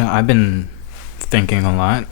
I've been thinking a lot,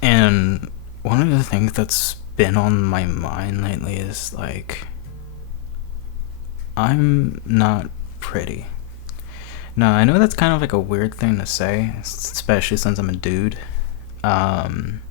and one of the things that's been on my mind lately is like, I'm not pretty. Now, I know that's kind of like a weird thing to say, especially since I'm a dude. Um,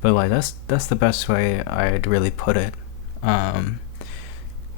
but like that's the best way I'd really put it. Um,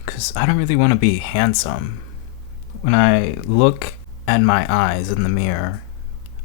'Cause I don't really want to be handsome. When I look at my eyes in the mirror,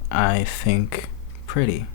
I think pretty.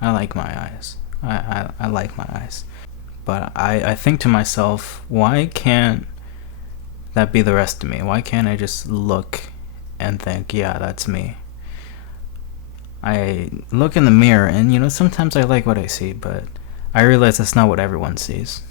I like my eyes. I like my eyes. But I think to myself, why can't that be the rest of me? Why can't I just look and think, yeah, that's me? I look in the mirror and, sometimes I like what I see, but I realize that's not what everyone sees.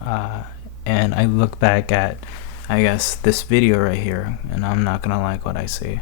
Uh, and I look back at, I guess, this video right here, and I'm not gonna like what I see.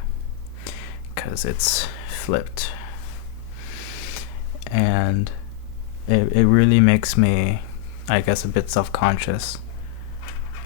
Because it's flipped. And it really makes me, I guess, a bit self-conscious.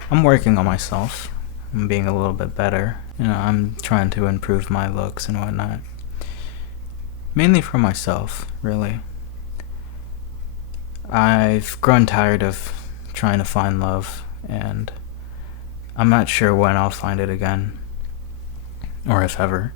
I'm working on myself. I'm being a little bit better. I'm trying to improve my looks and whatnot. Mainly for myself, really. I've grown tired of trying to find love, and I'm not sure when I'll find it again, or if ever.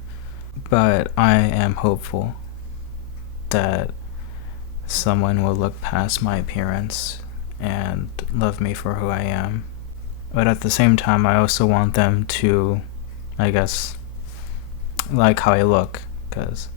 But I am hopeful that someone will look past my appearance and love me for who I am. But at the same time, I also want them to, I guess, like how I look. Because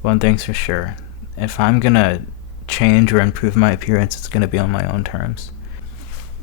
one thing's for sure, if I'm gonna change or improve my appearance, it's gonna be on my own terms.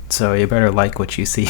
So you better like what you see.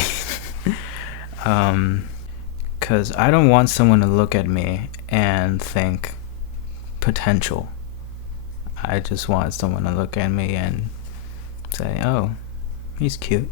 Because I don't want someone to look at me and think potential. I just want someone to look at me and say, oh, he's cute.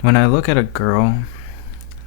When I look at a girl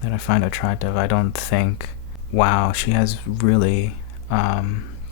that I find attractive, I don't think, wow, she has really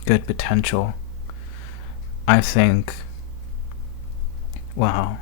good potential. I think, wow,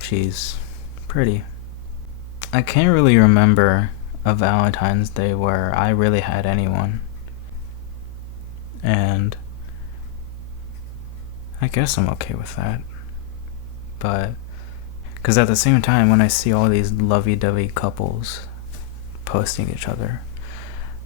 she's pretty. I can't really remember a Valentine's Day where I really had anyone. And I guess I'm okay with that. But, because at the same time, when I see all these lovey-dovey couples posting each other,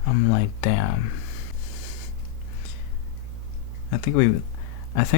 I'm like, damn. I think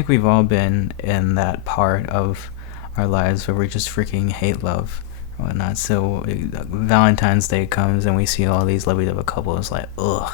we've all been in that part of our lives where we just freaking hate love or whatnot. So Valentine's Day comes and we see all these lovey-dovey couples, like, ugh.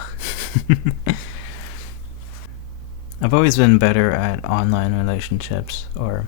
I've always been better at online relationships or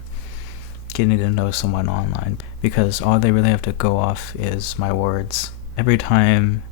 getting to know someone online, because all they really have to go off is my words. Every time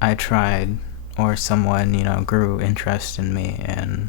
I tried, or someone, grew interest in me in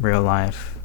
real life,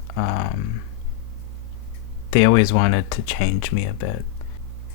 they always wanted to change me a bit.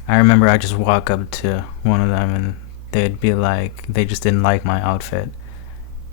I remember I just walk up to one of them and they'd be like, they just didn't like my outfit.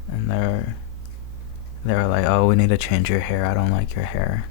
And they were like, oh, we need to change your hair. I don't like your hair.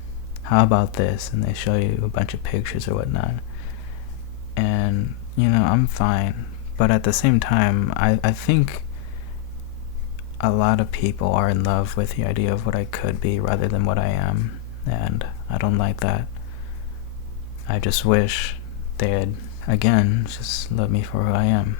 How about this? And they show you a bunch of pictures or whatnot. And, I'm fine. But at the same time, I think a lot of people are in love with the idea of what I could be rather than what I am. And I don't like that. I just wish they'd, again, just love me for who I am.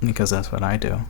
Because that's what I do.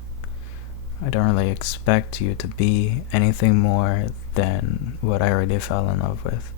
I don't really expect you to be anything more than what I already fell in love with.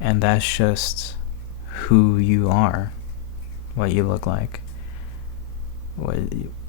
And that's just who you are, what you look like.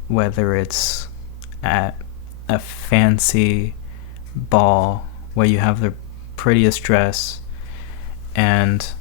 Whether it's at a fancy ball where you have the prettiest dress and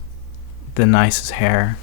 the nicest hair,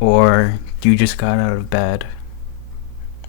or you just got out of bed,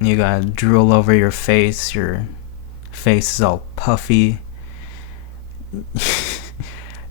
you got drool over your face is all puffy,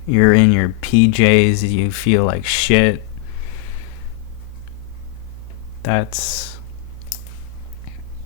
you're in your PJs, you feel like shit.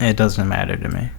It doesn't matter to me.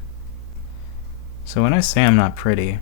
So when I say I'm not pretty,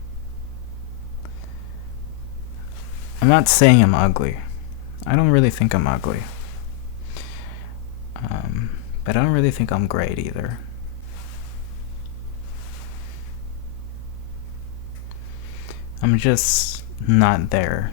I'm not saying I'm ugly. I don't really think I'm ugly. But I don't really think I'm great either. I'm just not there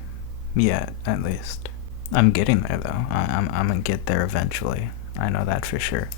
yet, at least. I'm getting there though. I'm gonna get there eventually. I know that for sure.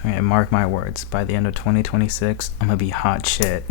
Okay, mark my words. By the end of 2026, I'm gonna be hot shit.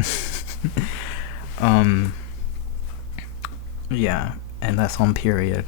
Yeah, and that's on period.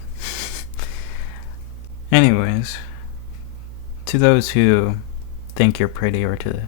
Anyways, to those who think you're pretty or to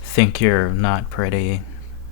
think you're not pretty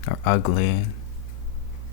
or ugly,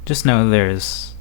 just know there's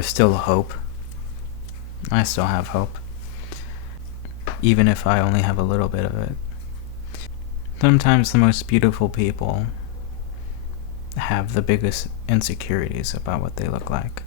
still hope. I still have hope, even if I only have a little bit of it. Sometimes the most beautiful people have the biggest insecurities about what they look like.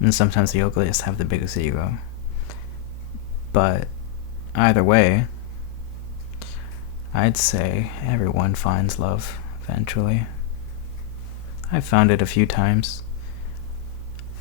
And sometimes the ugliest have the biggest ego. But either way, I'd say everyone finds love eventually. I found it a few times.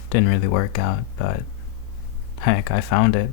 Didn't really work out, but heck, I found it.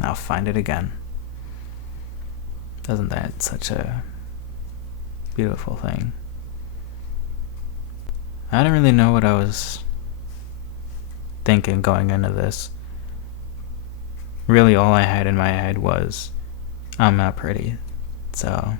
I'll find it again. Isn't that such a beautiful thing? I don't really know what I was thinking going into this. Really, all I had in my head was, I'm not pretty. So,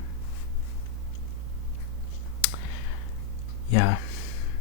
yeah,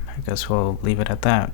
I guess we'll leave it at that.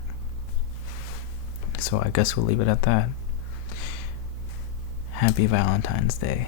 Happy Valentine's Day.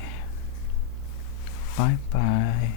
Bye bye.